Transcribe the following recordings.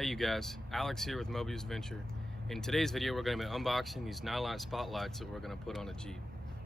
Hey you guys, Alex here with Mobius Venture. In today's video we're going to be unboxing these Nilight spotlights that we're going to put on a Jeep.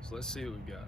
So let's see what we've got.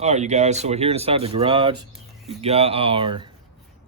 Alright you guys, so we're here inside the garage. We've got our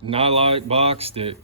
Nilight box that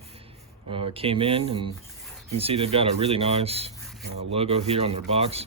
came in, and you can see they've got a really nice logo here on their box.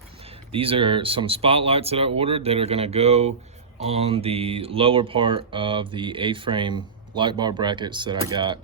These are some spotlights that I ordered that are going to go on the lower part of the A-frame light bar brackets that I got.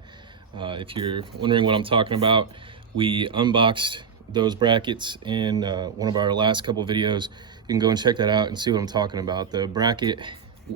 If you're wondering what I'm talking about, we unboxed those brackets in one of our last couple of videos. You can go and check that out and see what I'm talking about. The bracket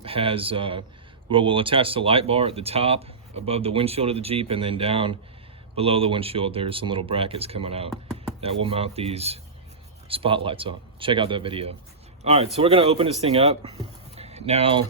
has we'll attach the light bar at the top above the windshield of the Jeep, and then down below the windshield there's some little brackets coming out that will mount these spotlights on. Check out that video. All right, so we're gonna open this thing up now.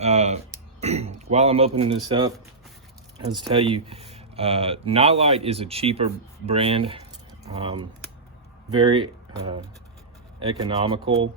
While I'm opening this up, let's tell you, Nilight is a cheaper brand, very economical.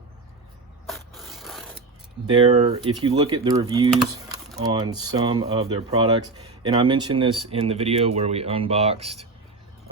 If you look at the reviews on some of their products, and I mentioned this in the video where we unboxed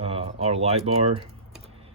our light bar,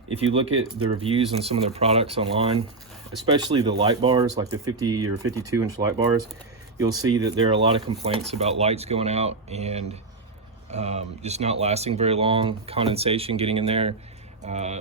if you look at the reviews on some of their products online, especially the light bars, like the 50 or 52 inch light bars, you'll see that there are a lot of complaints about lights going out and just not lasting very long, condensation getting in there.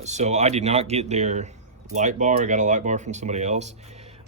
So I did not get their light bar. I got a light bar from somebody else,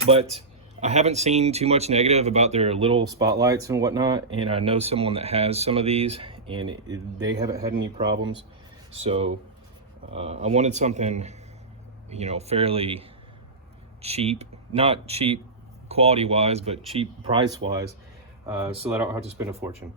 but I haven't seen too much negative about their little spotlights and whatnot, and I know someone that has some of these and they haven't had any problems. So I wanted something, you know, fairly cheap, not cheap quality wise, but cheap price wise, so that I don't have to spend a fortune.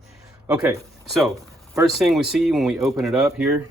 Okay, so first thing we see when we open it up here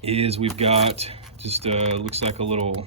is we've got just looks like a little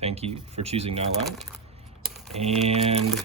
thank you for choosing Nilight, and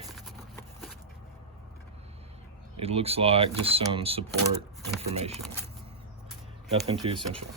it looks like just some support information, nothing too essential.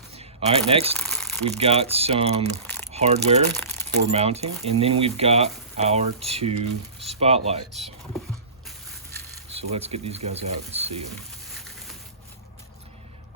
All right, next we've got some hardware for mounting, and then we've got our two spotlights. So let's get these guys out and see them.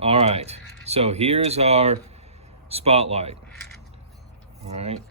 All right, so here's our spotlight. All right,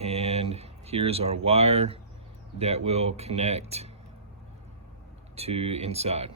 and here's our wire that will connect to inside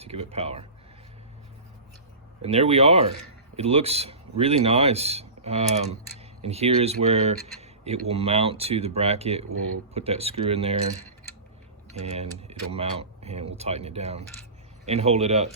to give it power. And there we are. It looks really nice. And here's where it will mount to the bracket. We'll put that screw in there and it'll mount, and we'll tighten it down and hold it up.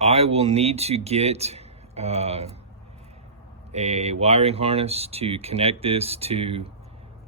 I will need to get a wiring harness to connect this to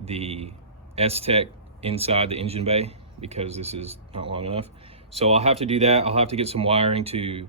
the S-Tech inside the engine bay, because this is not long enough. So I'll have to do that. I'll have to get some wiring to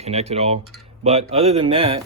connect it all. But other than that,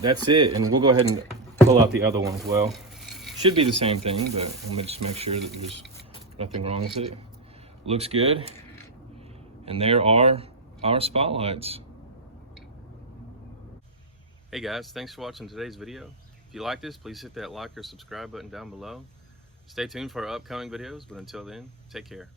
that's it. And we'll go ahead and pull out the other one as well. Should be the same thing, but let me just make sure that there's nothing wrong with it. Looks good. And there are our spotlights. Hey guys, thanks for watching today's video. If you like this, please hit that like or subscribe button down below. Stay tuned for our upcoming videos, but until then, take care.